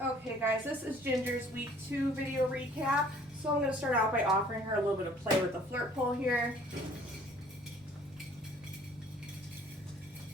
Okay guys, this is Ginger's week 2 video recap. So I'm going to start out by offering her a little bit of play with the flirt pole here.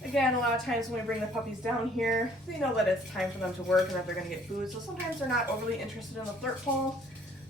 Again, a lot of times when we bring the puppies down here, they know that it's time for them to work and that they're going to get food. So sometimes they're not overly interested in the flirt pole,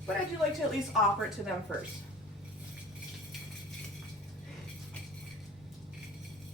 but I do like to at least offer it to them first.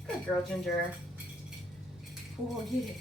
Good girl, Ginger. Oh yeah.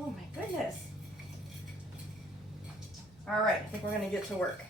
Oh my goodness. All right, I think we're gonna get to work.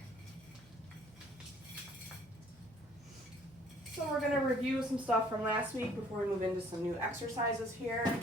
So we're gonna review some stuff from last week before we move into some new exercises here.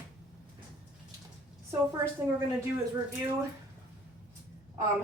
So first thing we're gonna do is review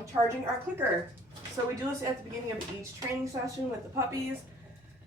charging our clicker. So we do this at the beginning of each training session with the puppies.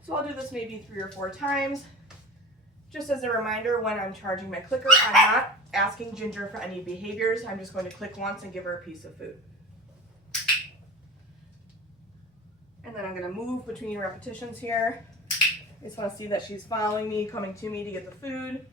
So I'll do this maybe 3 or 4 times. Just as a reminder, when I'm charging my clicker, I'm not asking Ginger for any behaviors. I'm just going to click once and give her a piece of food. And then I'm going to move between repetitions here. I just want to see that she's following me, coming to me to get the food.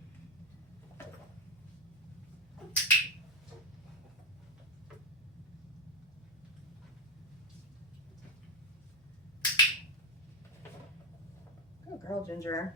Good girl, Ginger.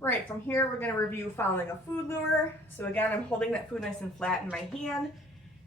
Right, from here we're going to review following a food lure. So again, I'm holding that food nice and flat in my hand,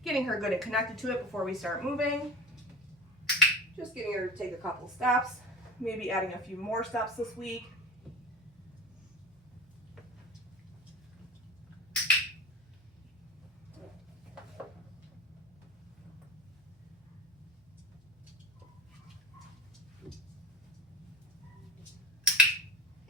getting her good and connected to it before we start moving. Just getting her to take a couple steps, maybe adding a few more steps this week.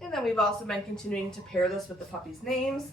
And then we've also been continuing to pair this with the puppies' names.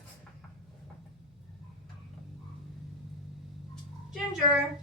Ginger.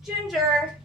Ginger.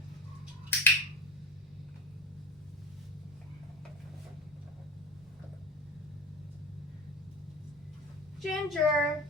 Ginger.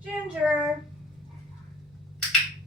Ginger.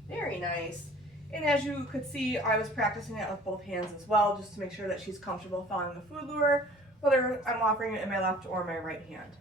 Very nice. And as you could see, I was practicing that with both hands as well, just to make sure that she's comfortable following the food lure, whether I'm offering it in my left or my right hand.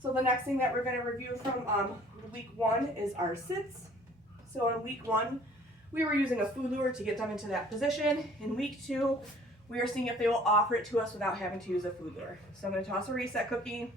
So the next thing that we're going to review from week 1 is our sits. So in week 1, we were using a food lure to get them into that position. In week 2, we are seeing if they will offer it to us without having to use a food lure. So I'm going to toss a reset cookie.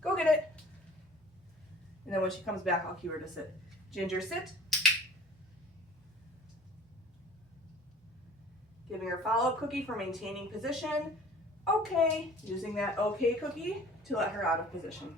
Go get it. And then when she comes back, I'll cue her to sit. Ginger, sit. Giving her follow-up cookie for maintaining position. Okay. Using that okay cookie to let her out of position.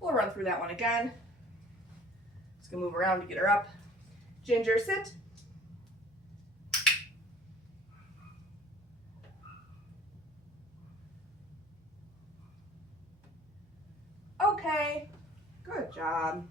We'll run through that one again. Just gonna move around to get her up. Ginger, sit. Okay. Good job.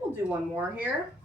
We'll do one more here.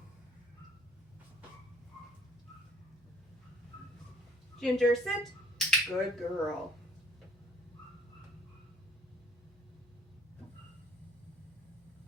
Ginger, sit. Good girl.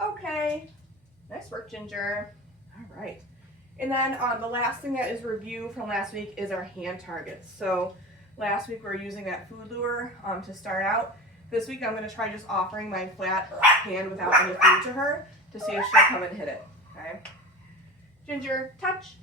Okay. Nice work, Ginger. All right. And then the last thing that is review from last week is our hand targets. So last week we were using that food lure to start out. This week I'm going to try just offering my flat hand without any food to her to see if she'll come and hit it. Okay. Ginger, touch.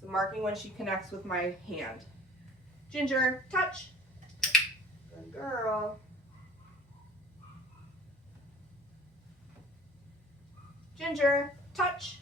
So marking when she connects with my hand. Ginger, touch. Good girl. Ginger, touch.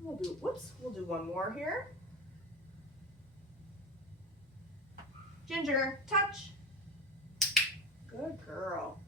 We'll do one more here. Ginger, touch. Good girl.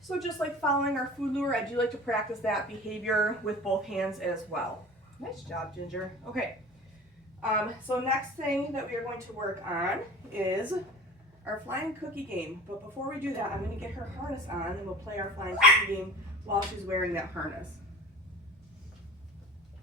So just like following our food lure, I do like to practice that behavior with both hands as well. Nice job, Ginger. Okay. So next thing that we are going to work on is our flying cookie game. But before we do that, I'm going to get her harness on and we'll play our flying cookie game while she's wearing that harness.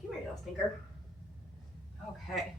Come here, little stinker. Okay.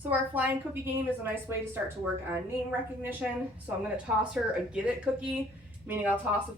So our flying cookie game is a nice way to start to work on name recognition. So I'm going to toss her a get it cookie, meaning I'll toss a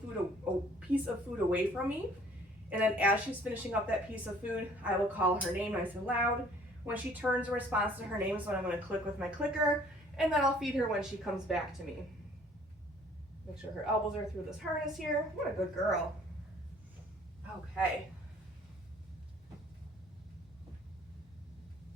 piece of food away from me. And then as she's finishing up that piece of food, I will call her name nice and loud. When she turns in response to her name is when I'm going to click with my clicker, and then I'll feed her when she comes back to me. Make sure her elbows are through this harness here. What a good girl. Okay.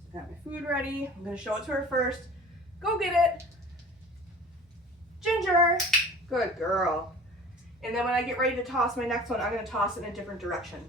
So got my food ready. I'm going to show it to her first. Go get it. Ginger. Good girl. And then when I get ready to toss my next one, I'm going to toss it in a different direction.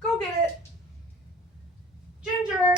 Go get it. Ginger.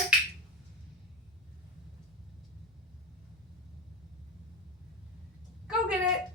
Go get it.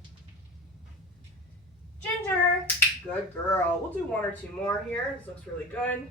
Ginger. Good girl. We'll do one or two more here. This looks really good.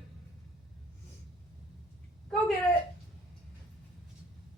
Go get it.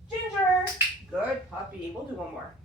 Ginger. Good puppy. We'll do one more.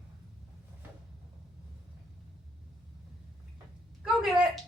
Go get it.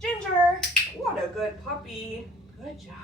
Ginger. What a good puppy. Good job.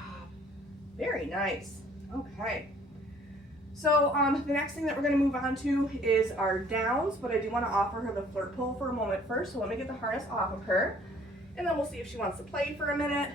Very nice. Okay. So the next thing that we're going to move on to is our downs, but I do want to offer her the flirt pull for a moment first. So let me get the harness off of her, and then we'll see if she wants to play for a minute,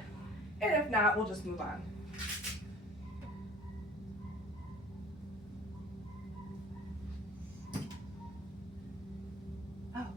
and if not, we'll just move on.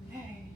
Okay.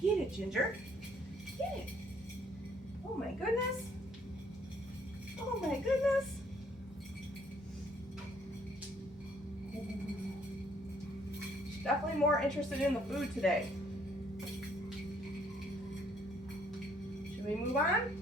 Get it, Ginger. Get it. Oh my goodness. Oh my goodness. She's definitely more interested in the food today. Should we move on?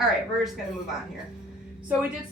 All right, we're just gonna move on here. So we did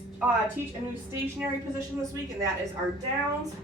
teach a new stationary position this week, and that is our downs.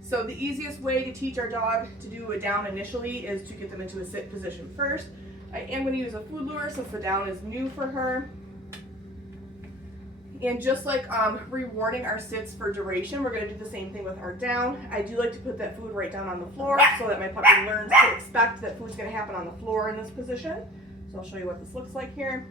So the easiest way to teach our dog to do a down initially is to get them into the sit position first. I am going to use a food lure since the down is new for her. And just like rewarding our sits for duration, we're going to do the same thing with our down. I do like to put that food right down on the floor so that my puppy learns to expect that food's going to happen on the floor in this position. So I'll show you what this looks like here.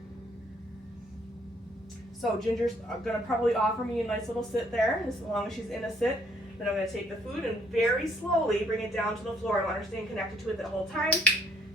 So Ginger's going to probably offer me a nice little sit there as long as she's in a sit. Then I'm going to take the food and very slowly bring it down to the floor. I want her staying connected to it the whole time.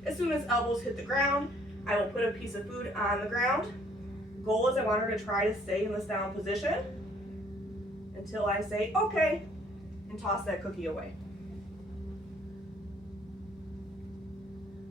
As soon as elbows hit the ground, I will put a piece of food on the ground. Goal is I want her to try to stay in this down position until I say, okay, and toss that cookie away.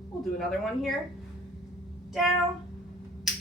We'll do another one here. Down.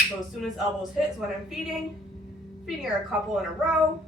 So as soon as elbows hit is what I'm feeding. Feeding her a couple in a row.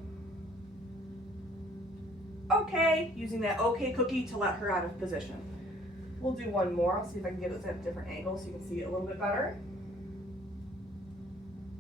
Okay, using that okay cookie to let her out of position. We'll do one more. I'll see if I can get this at a different angle so you can see it a little bit better.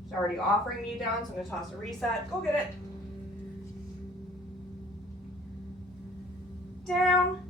She's already offering me down, so I'm going to toss a reset. Go get it. Down.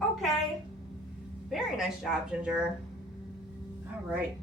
Okay. Very nice job, Ginger. All right.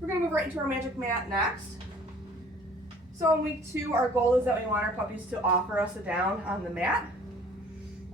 We're going to move right into our magic mat next. So in week 2, our goal is that we want our puppies to offer us a down on the mat.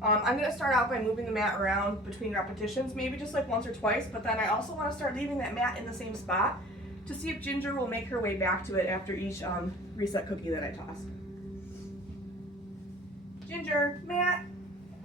I'm going to start out by moving the mat around between repetitions, maybe just like once or twice, but then I also want to start leaving that mat in the same spot to see if Ginger will make her way back to it after each reset cookie that I toss. Ginger, mat.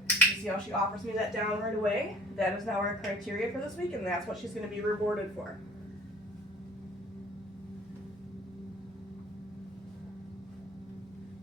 You see how she offers me that down right away? That is now our criteria for this week, and that's what she's going to be rewarded for.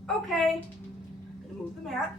Okay, I'm gonna move the mat.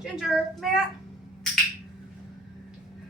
Ginger, mat.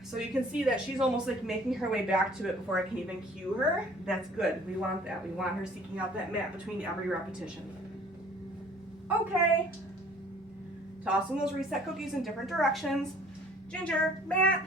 So you can see that she's almost like making her way back to it before I can even cue her. That's good, we want that. We want her seeking out that mat between every repetition. Okay, tossing those reset cookies in different directions. Ginger, mat.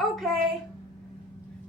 Okay.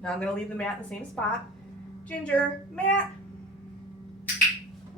Now I'm going to leave the mat in the same spot. Ginger, mat.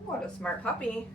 What a smart puppy.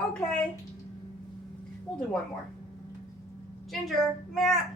Okay. We'll do one more. Ginger, Matt.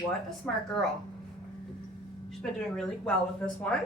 What a smart girl. She's been doing really well with this one.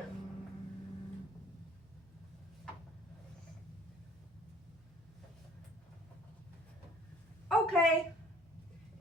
Okay.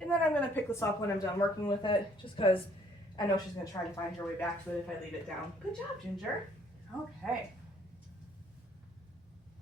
And then I'm going to pick this up when I'm done working with it, just because I know she's going to try to find her way back to it if I leave it down. Good job, Ginger. Okay.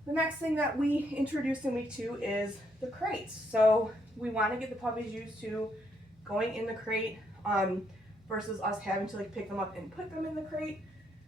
The next thing that we introduced in week 2 is the crates. So we want to get the puppies used to going in the crate versus us having to like pick them up and put them in the crate.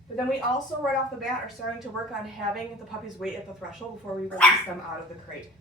But then we also right off the bat are starting to work on having the puppies wait at the threshold before we release them out of the crate.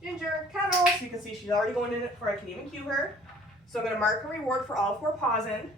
Ginger, kennel, so you can see she's already going in it before I can even cue her. So I'm going to mark her reward for all 4 paws in.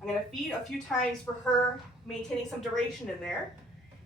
I'm going to feed a few times for her, maintaining some duration in there.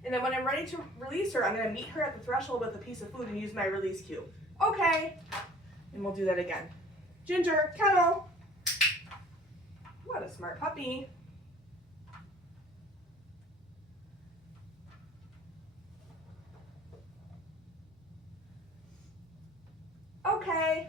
And then when I'm ready to release her, I'm going to meet her at the threshold with a piece of food and use my release cue. Okay. And we'll do that again. Ginger, kennel. What a smart puppy. Okay.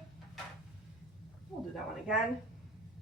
We'll do that one again.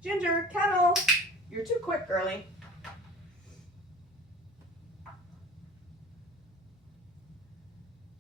Ginger, kennel. You're too quick, girly.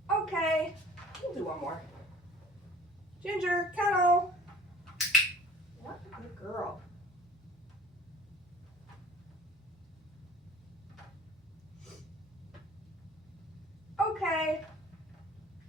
Okay. We'll do one more. Ginger, kennel. What a good girl. Okay.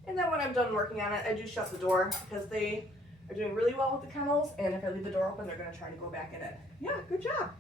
And then when I'm done working on it, I do shut the door because they are doing really well with the kennels, and if I leave the door open, they're going to try to go back in it. Yeah, good job.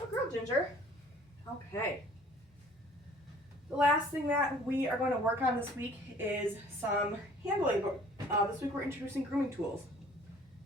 Good girl, Ginger. Okay. The last thing that we are going to work on this week is some handling. This week we're introducing grooming tools.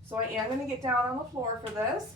So I am going to get down on the floor for this.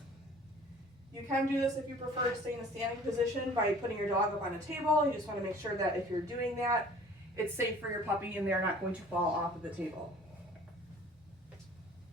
You can do this if you prefer to stay in a standing position by putting your dog up on a table. You just want to make sure that if you're doing that, it's safe for your puppy and they're not going to fall off of the table.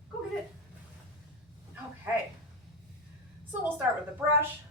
Go get it. Okay. So we'll start with the brush.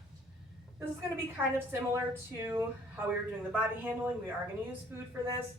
This is going to be kind of similar to how we were doing the body handling. We are going to use food for this.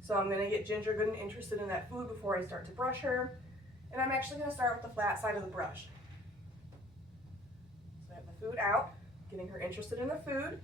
So I'm going to get Ginger good and interested in that food before I start to brush her. And I'm actually going to start with the flat side of the brush. So I have the food out, getting her interested in the food.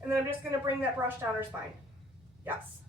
And then I'm just going to bring that brush down her spine. Yes.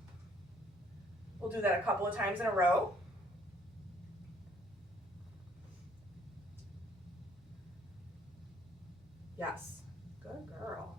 We'll do that a couple of times in a row. Yes. Good girl.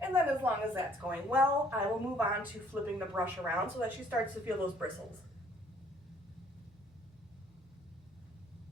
And then as long as that's going well, I will move on to flipping the brush around so that she starts to feel those bristles.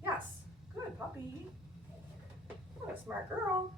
Yes. Good puppy. What a smart girl.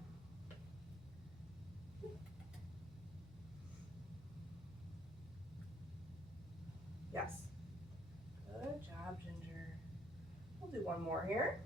Yes. Good job, Ginger. We'll do one more here.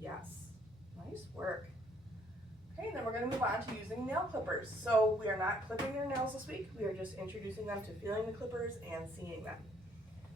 Yes. Nice work. Okay, then we're going to move on to using nail clippers. So we are not clipping their nails this week. We are just introducing them to feeling the clippers and seeing them.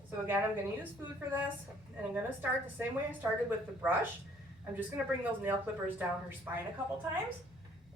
So again, I'm going to use food for this, and I'm going to start the same way I started with the brush. I'm just going to bring those nail clippers down her spine a couple times,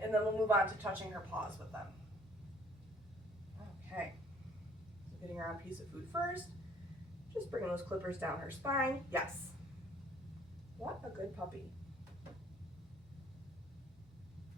and then we'll move on to touching her paws with them. Okay, so getting her on a piece of food first, just bringing those clippers down her spine. Yes. What a good puppy.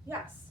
Yes.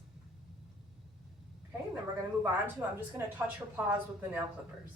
Okay, and then we're going to move on to, I'm just going to touch her paws with the nail clippers.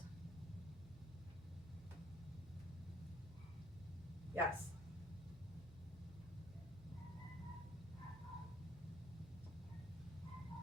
Yes.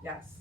Yes.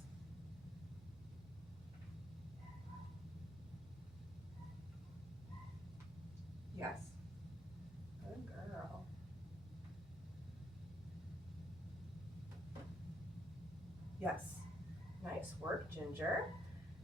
Yes. Good girl. Yes. Nice work, Ginger.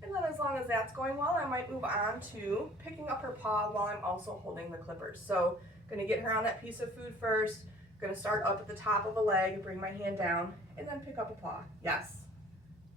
And then as long as that's going well, I might move on to picking up her paw while I'm also holding the clippers. So I'm going to get her on that piece of food first. I'm going to start up at the top of a leg, bring my hand down, and then pick up a paw. Yes.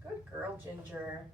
Good girl, Ginger.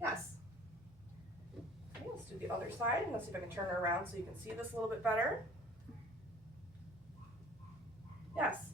Yes. Okay, the other side. Let's see if I can turn her around so you can see this a little bit better. Yes.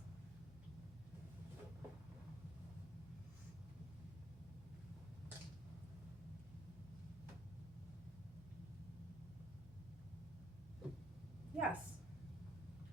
Yes.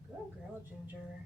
Good girl, Ginger.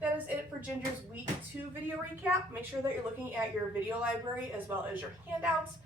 That is it for Ginger's week 2 video recap. Make sure that you're looking at your video library as well as your handouts.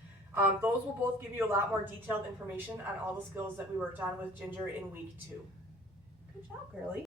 Those will both give you a lot more detailed information on all the skills that we worked on with Ginger in week 2. Good job, girlie.